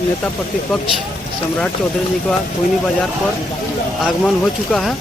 नेता प्रतिपक्ष सम्राट चौधरी जी का कोयनी बाजार पर आगमन हो चुका है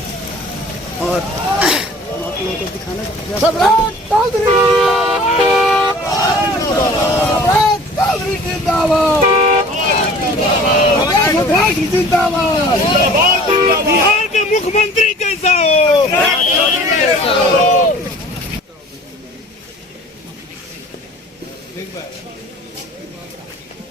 और हम आप लोगों को दिखाना बिहार के मुख्यमंत्री कैसा हो।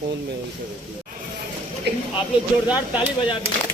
फोन में उनसे आप लोग जोरदार ताली बजा दीजिए।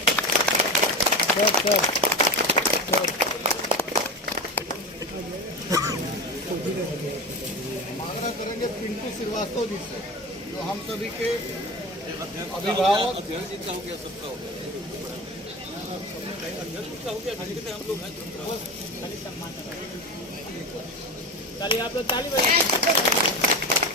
मांगना करेंगे पिंटू श्रीवास्तव जी से, जो हम सभी के अभिभावक ताली आप लोग ताली बजा।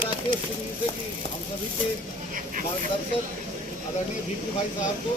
राकेश सिंह जी से कि हम सभी के मार्गदर्शक आदरणीय वीपी भाई साहब को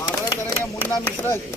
मांगना करेंगे मुन्ना मिश्रा जी,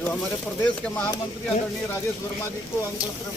जो हमारे प्रदेश के महामंत्री आदरणीय राजेश वर्मा जी को अंग वस्त्र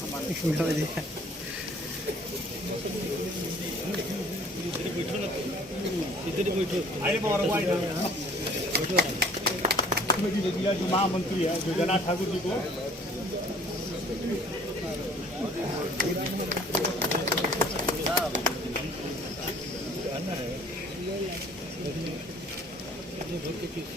सम्मानित। जो महामंत्री है जो जना ठाकुर जी को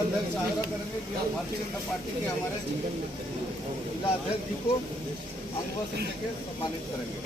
अध्यक्ष आग्रह करेंगे कि आप भारतीय जनता पार्टी के हमारे जिला अध्यक्ष जी को अंग वस्त्र देके सम्मानित करेंगे।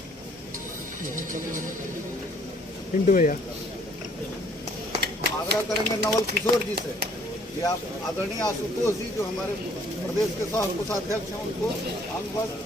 पिंटू भैया आग्रह करेंगे नवल किशोर जी से कि आप आदरणीय आशुतोष जी, जो हमारे प्रदेश के सह कोषाध्यक्ष हैं, उनको अंग वस्त्र।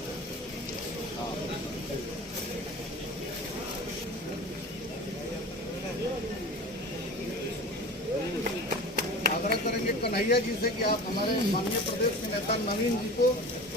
आग्रह करेंगे कन्हैया जी से कि आप हमारे माननीय प्रदेश के नेता नवीन जी को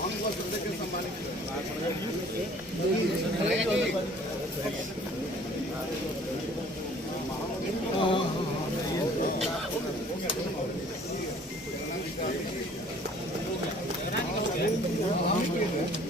अंग वस्त्र देकर सम्मानित करें।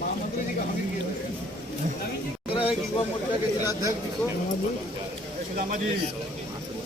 महामंत्री जी का हमें युवा मोर्चा के जिलाध्यक्ष जी को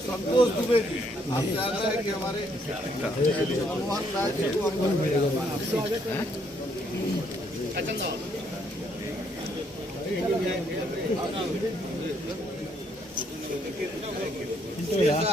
संतोष दुबे जी, आपसे आग्रह है कि हमारे मनमोहन राज जी को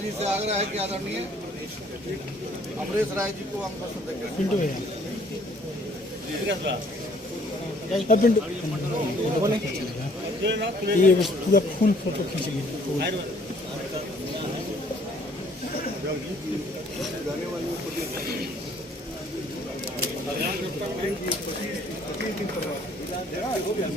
जी से आग्रह है कि आदरणीय अमरेश राय जी को अंग वस्त्र देकर ये पूरा फुल फोटो खींचेंगे।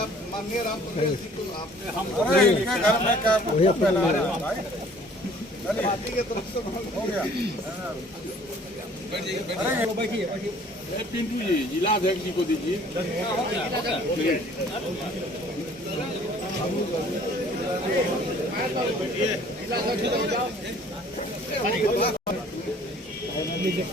आप माननीय राम प्रवेश जी को आपने हम घर में क्या पार्टी के तरफ से हो गया। पिंटू जी जिला अध्यक्ष जी को दीजिए।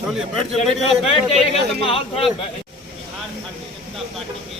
चलिए बैठ जाइएगा तो माहौल थोड़ा बिहार भारतीय जनता पार्टी के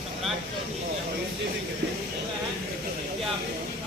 सम्राट चौधरी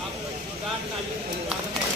आप जोरदार ताली से स्वागत है।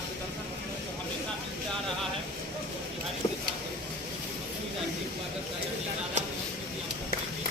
मार्गदर्शन हम लोग को हमेशा मिलता आ रहा है। बिहारी के साथ राष्ट्रीय उपाध्यक्ष आदरणीय राधा मोहन सिंह जी हम लोग के बीच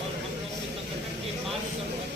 और हम लोग के संगठन के मार्गदर्शक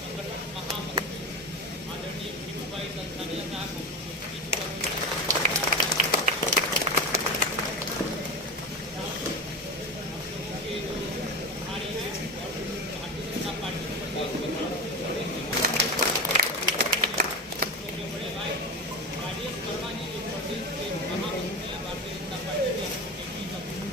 संगठन महामंत्री आदरणीय भीमभाई दलसानिया साहब हम लोग के बीच पर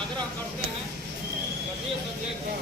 आग्रह करते हैं प्रदेश अध्यक्ष से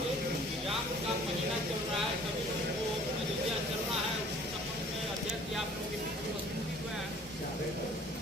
राम का महीना चल रहा है, सभी लोगों को मलेरिया चलना है, उस संबंध में अध्यक्ष जी आप लोगों के बीच उपस्थित हुए हैं।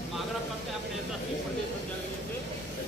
हम आग्रह करते हैं अपने यशस्वी प्रदेश अध्यक्ष से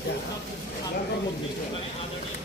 सब आप लोगों को बीच में आदरणीय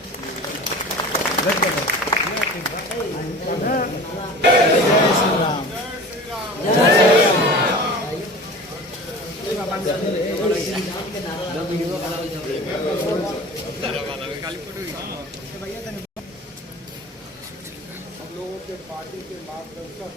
हम लोगों के पार्टी के मार्गदर्शक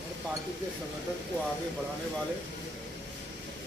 और पार्टी के संगठन को आगे बढ़ाने वाले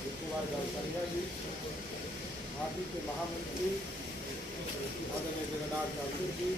भीमभाई दलसानिया जी, पार्टी के महामंत्री आदरणीय जगन्नाथ ठाकुर जी,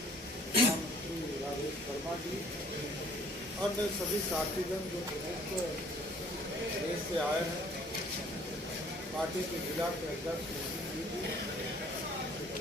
महामंत्री राजेश वर्मा जी, अन्य सभी साथीगण जो प्रदेश से आए हैं, पार्टी के जिला के अध्यक्ष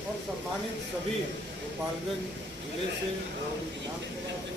और सम्मानित सभी गोपालगंज जिले से विधानसभा से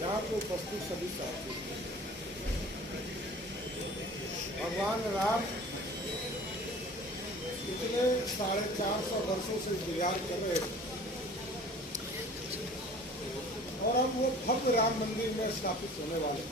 यहाँ पे उपस्थित सभी साथी, भगवान राम पिछले 450 वर्षों से इंतजार कर रहे थे और अब वो भव्य राम मंदिर में स्थापित होने वाले।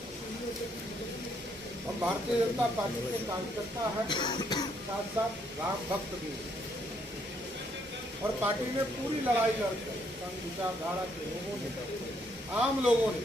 हम भारतीय जनता पार्टी के कार्यकर्ता हैं, साथ साथ राम भक्त भी हैं और पार्टी ने पूरी लड़ाई लड़कर संघ विचारधारा के लोगों ने, आम लोगों ने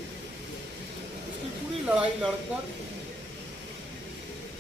इसकी पूरी लड़ाई लड़कर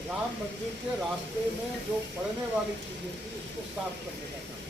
राम मंदिर के रास्ते में जो पड़ने वाली चीजें थी उसको साफ करने का काम।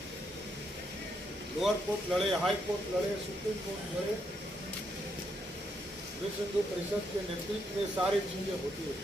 लोअर कोर्ट लड़े, हाई कोर्ट लड़े, सुप्रीम कोर्ट लड़े, विश्व हिंदू परिषद के नेतृत्व में सारी चीजें होती है।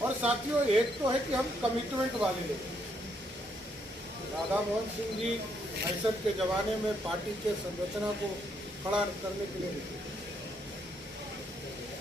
और साथियों, एक तो है कि हम कमिटमेंट वाले लोग, राधा मोहन सिंह जी 65 के जमाने में पार्टी के संरचना को खड़ा करने के लिए निकले,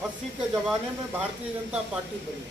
80 के जमाने में भारतीय जनता पार्टी बनी।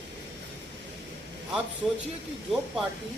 आप सोचिए कि जो पार्टी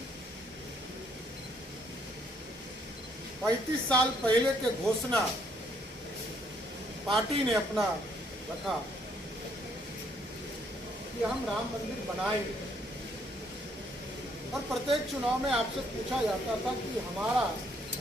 35 साल पहले के घोषणा पार्टी ने अपना रखा कि हम राम मंदिर बनाएंगे, और प्रत्येक चुनाव में आपसे पूछा जाता था कि हमारा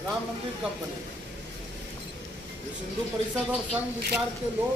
राम मंदिर कब बनेगा। हिंदू परिषद और संघ विचार के लोग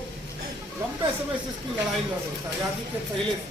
लंबे समय से इसकी लड़ाई लड़ रहे थे, आजादी के पहले से,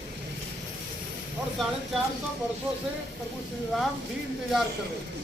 और 450 वर्षों से प्रभु श्री राम भी इंतजार कर रहे थे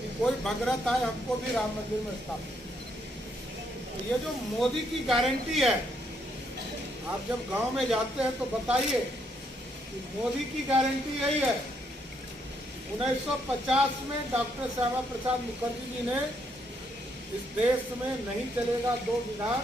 कि कोई भगीरथ आए, हमको भी राम मंदिर में स्थापित। तो ये जो मोदी की गारंटी है, आप जब गांव में जाते हैं तो बताइए कि मोदी की गारंटी यही है। 1950 में डॉक्टर श्यामा प्रसाद मुखर्जी जी ने इस देश में नहीं चलेगा 2 विधान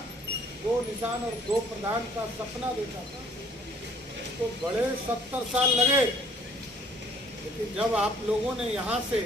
2 निशान और 2 प्रधान का सपना देखा था, तो बड़े 70 साल लगे। लेकिन जब आप लोगों ने यहाँ से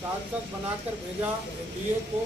सांसद बनाकर भेजा एनडीए को,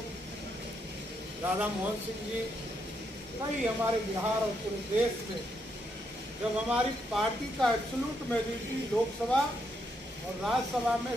राधा मोहन सिंह जी, कई हमारे बिहार और पूरे देश में जब हमारी पार्टी का एब्सोल्यूट मेजॉरिटी लोकसभा और राज्यसभा में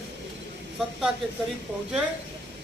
सत्ता के करीब पहुंचे,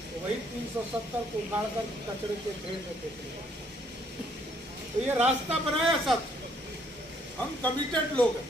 तो वही 370 को उखाड़कर कचरे के ढेर में फेंक दिया। तो ये रास्ता बनाया सब, हम कमिटेड लोग हैं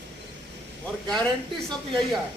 और गारंटी सब यही है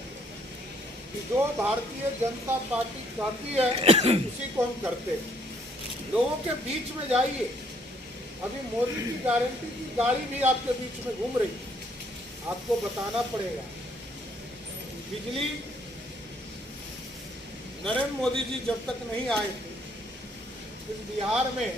कि जो भारतीय जनता पार्टी चाहती है उसी को हम करते हैं। लोगों के बीच में जाइए, अभी मोदी की गारंटी की गाड़ी भी आपके बीच में घूम रही, आपको बताना पड़ेगा। बिजली नरेंद्र मोदी जी जब तक नहीं आए थे इस बिहार में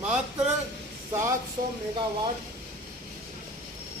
मात्र 700 मेगावाट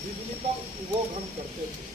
बिजली का उपभोग हम करते थे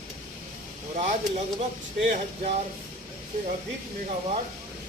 और आज लगभग 6000 से अधिक मेगावाट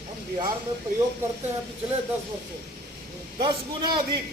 हम बिहार में प्रयोग करते हैं। पिछले 10 वर्षों 10 गुना अधिक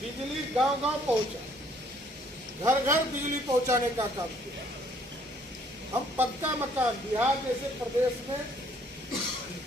बिजली गांव-गांव पहुंचा, घर-घर बिजली पहुंचाने का काम किया। हम पक्का मकान, बिहार जैसे प्रदेश में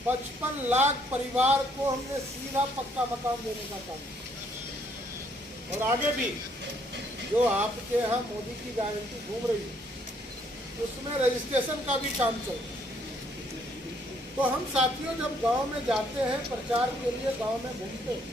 55 लाख परिवार को हमने सीधा पक्का मकान देने का काम किया। और आगे भी जो आपके यहाँ मोदी की गारंटी घूम रही है उसमें रजिस्ट्रेशन का भी काम चल रहा है। तो हम साथियों जब गांव में जाते हैं प्रचार के लिए, गांव में घूमते हैं,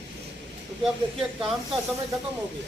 क्योंकि अब देखिए काम का समय खत्म हो गया,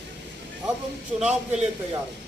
अब हम चुनाव के लिए तैयार हैं।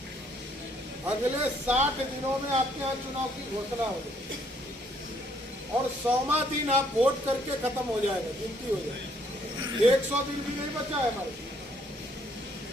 अगले 60 दिनों में आपके यहाँ चुनाव की घोषणा हो जाएगी और 100वां दिन आप वोट करके खत्म हो जाएगा, गिनती हो जाएगी। 100 दिन भी नहीं बचा है हमारे,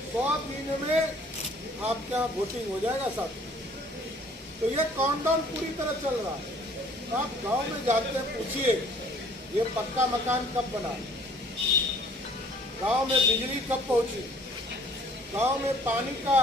100 दिन में आपके यहाँ वोटिंग हो जाएगा साथियों। तो ये काउंटडाउन पूरी तरह चल रहा है। तो आप गांव में जाते हैं, पूछिए ये पक्का मकान कब बना, गांव में बिजली कब पहुंची, गांव में पानी का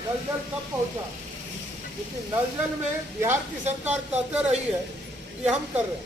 नल जल कब पहुंचा। क्योंकि नल जल में बिहार की सरकार कहते रही है कि हम कर रहे हैं,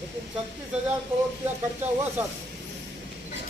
लेकिन 36,000 करोड़ रुपया खर्चा हुआ साथ,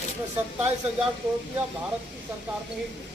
इसमें 27,000 करोड़ रुपया भारत की सरकार ने ही दिया।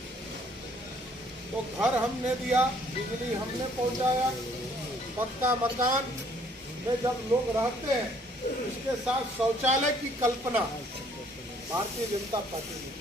तो घर हमने दिया, बिजली हमने पहुंचाया, पक्का मकान में जब लोग रहते हैं उसके साथ शौचालय की कल्पना भारतीय जनता पार्टी ने।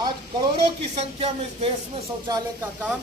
आज करोड़ों की संख्या में इस देश में शौचालय का काम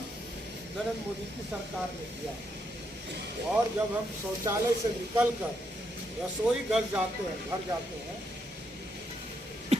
नरेंद्र मोदी की सरकार ने किया। और जब हम शौचालय से निकलकर रसोई घर जाते हैं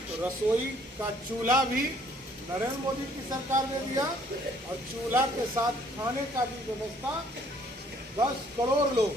तो रसोई का चूल्हा भी नरेंद्र मोदी की सरकार ने दिया और चूल्हा के साथ खाने का भी व्यवस्था। 10 करोड़ लोग,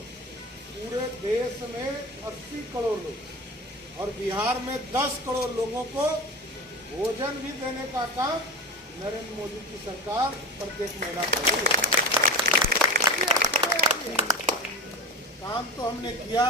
पूरे देश में 80 करोड़ लोग और बिहार में 10 करोड़ लोगों को भोजन भी देने का काम नरेंद्र मोदी की सरकार प्रत्येक महीना कर रही है। काम तो हमने किया,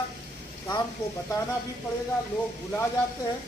काम को बताना भी पड़ेगा। लोग भुला जाते हैं,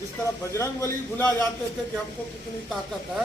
जिस तरह बजरंगबली भुला जाते थे कि हमको कितनी ताकत है,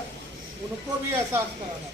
उनको भी एहसास कराना।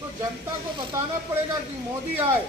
तो जनता को बताना पड़ेगा कि मोदी आए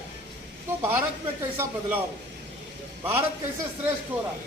तो भारत में कैसा बदलाव हो, भारत कैसे श्रेष्ठ हो रहा है,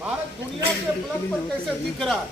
भारत दुनिया के पलक पर कैसे दिख रहा है।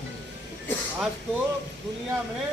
आज तो दुनिया में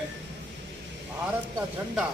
भारत का झंडा,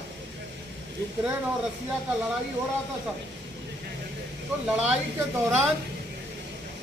यूक्रेन और रसिया का लड़ाई हो रहा था सब, तो लड़ाई के दौरान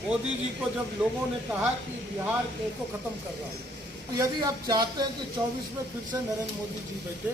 मोदी जी को जब लोगों ने कहा कि बिहार को खत्म कर रहा है, तो यदि आप चाहते हैं कि 24 में फिर से नरेंद्र मोदी जी बैठे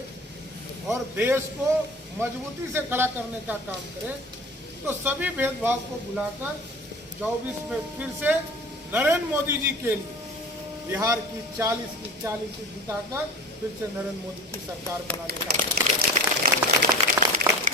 और देश को मजबूती से खड़ा करने का काम करें, तो सभी भेदभाव को भुलाकर 24 में फिर से नरेंद्र मोदी जी के लिए बिहार की 40 सीट जिताकर फिर से नरेंद्र मोदी की सरकार बनाने का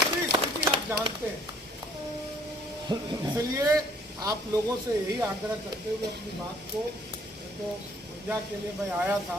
पूरी स्थिति आप जानते हैं। इसलिए आप लोगों से यही आग्रह करते हुए अपनी बात को, तो ऊर्जा के लिए मैं आया था,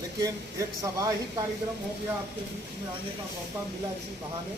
लेकिन एक सभा ही कार्यक्रम हो गया, आपके बीच में आने का मौका मिला इसी बहाने।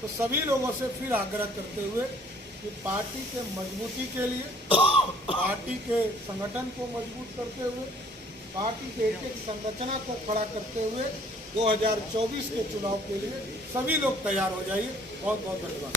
तो सभी लोगों से फिर आग्रह करते हुए कि पार्टी के मजबूती के लिए, पार्टी के संगठन को मजबूत करते हुए, पार्टी के एक संरचना को खड़ा करते हुए 2024 के चुनाव के लिए सभी लोग तैयार हो जाइए। बहुत बहुत धन्यवाद।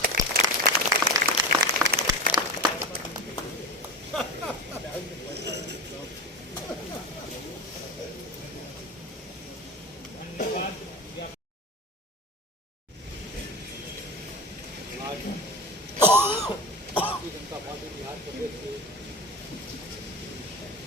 भारतीय जनता पार्टी बिहार प्रदेश के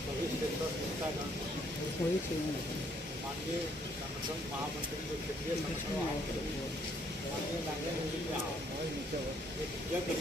सभी क्षेत्र नेतागण, माननीय संगठन महामंत्री जो क्षेत्रीय संगठन महामंत्री माननीय नरेंद्र मोदी के यहाँ एक यज्ञ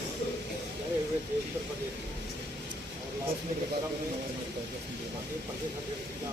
गए हुए थे उत्तर प्रदेश और लास्ट के क्रम में माननीय प्रदेश अध्यक्ष जी का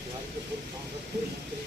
बिहार के पूर्व सांसद पूर्व मंत्री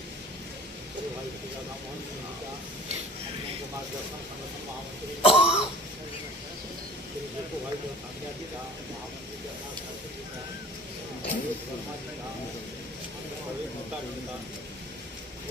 श्री भाई श्री राधा मोहन सिंह जी का, के मार्गदर्शन संगठन महामंत्री श्री जीतू भाई जो सानिया जी का, महामंत्री के अनाथ ठाकुर जी का, वर्मा जी का, अन्य सभी नेता जी का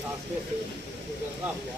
रास्ते से गुजरना हुआ।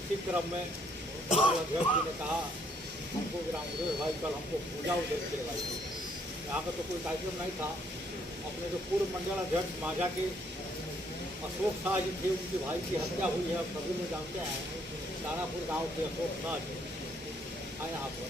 इसी क्रम में मंडल अध्यक्ष जी ने कहा हमको ग्राम भाई कल हमको पूजा उधर करवाई। यहाँ पर तो कोई कार्यक्रम नहीं था। अपने जो पूर्व मंडल अध्यक्ष माझा के अशोक शाह जी थे, उनके भाई की हत्या हुई है, सभी लोग जानते हैं। दानापुर गांव के अशोक शाह जी आए यहाँ पर,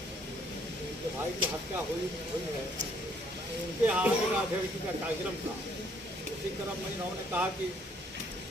उनके भाई की हत्या हुई है। उनके यहाँ अध्यक्ष जी का कार्यक्रम था। उसी क्रम में इन्होंने कहा कि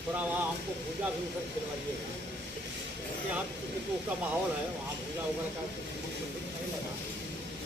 थोड़ा वहाँ हमको पूजा भी उधर करवाइएगा। यहाँ तो उसका माहौल है, वहाँ पूजा वगैरह का नहीं लगा।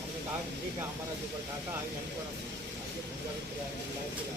हमने कहा कि ठीक है, हमारा जो बरकाटा है यहीं पर हम आगे पूजा भी कराएंगे।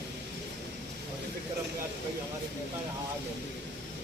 और इसी क्रम में आज कई हमारे नेता यहाँ आ गए।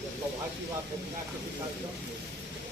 जब सौभाग्य की बात है बिना किसी कार्यक्रम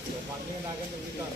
तो माननीय नागेंद्र जी का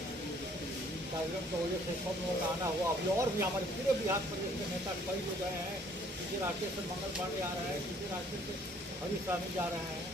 कार्यक्रम की वजह से सब लोगों का आना हुआ। अभी और भी हमारे पूरे बिहार प्रदेश के नेता कई लोग गए हैं। किसी रास्ते से मंगल पांडे आ रहे हैं, किसी रास्ते से हरीश स्वामी जा रहे हैं।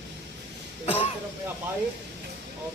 तो इस क्रम में आप आए और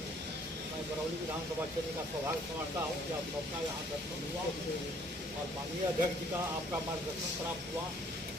मैं बरौली विधानसभा क्षेत्र का सौभाग्य समझता हूँ कि आप सबका यहाँ दर्शन हुआ और माननीय अध्यक्ष जी का आपका मार्गदर्शन प्राप्त हुआ।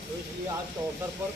तो इसलिए आज के अवसर पर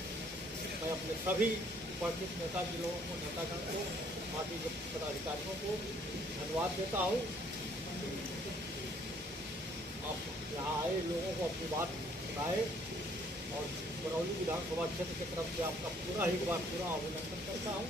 मैं अपने सभी उपस्थित नेताजी लोगों को, नेतागण को, पार्टी के पदाधिकारियों को धन्यवाद देता हूँ। आप यहाँ आए, लोगों को अपनी बात सुनाए और बरौली विधानसभा क्षेत्र की तरफ से आपका एक बार पूरा अभिनंदन करता हूँ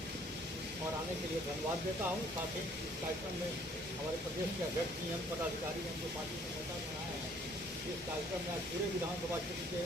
और आने के लिए धन्यवाद देता हूँ। साथ ही इस कार्यक्रम में हमारे प्रदेश के अध्यक्ष जी हैं, पदाधिकारी हैं, जो पार्टी के नेता बनाए हैं। इस कार्यक्रम में आज पूरे विधानसभा क्षेत्र के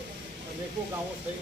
अनेकों गाँवों से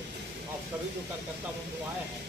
आप सभी जो कार्यकर्ता बंधु आए हैं,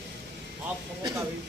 आप सबों का भी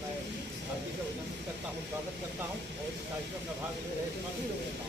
मैं हार्दिक अभिनंदन करता हूँ, स्वागत करता हूँ और इस कार्यक्रम में भाग ले रहे सभी लोगों का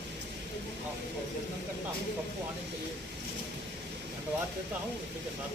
आपको अभिनंदन करता हूँ। सबको आने के लिए धन्यवाद देता हूँ। इसी के साथ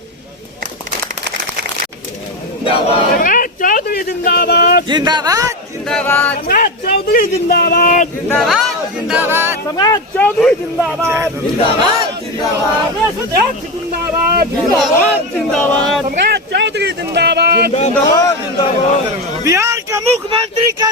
सम्राट चौधरी जिंदाबाद, जिंदाबाद जिंदाबाद सम्राट चौधरी जिंदाबाद, जिंदाबाद जिंदाबाद सम्राट चौधरी जिंदाबाद, जिंदाबाद जिंदाबाद प्रदेश अध्यक्ष जिंदाबाद, जिंदाबाद जिंदाबाद सम्राट चौधरी जिंदाबाद, जिंदाबाद जिंदाबाद। बिहार का मुख्यमंत्री का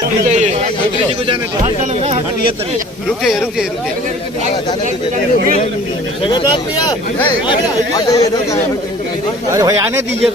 अरे भाई आने दीजिए।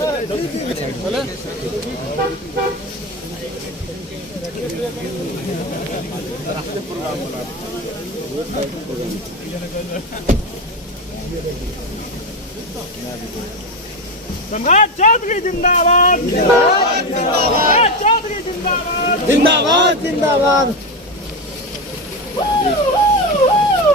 सम्राट चौधरी जिंदाबाद, सम्राट चौधरी जिंदाबाद, जिंदाबाद जिंदाबाद।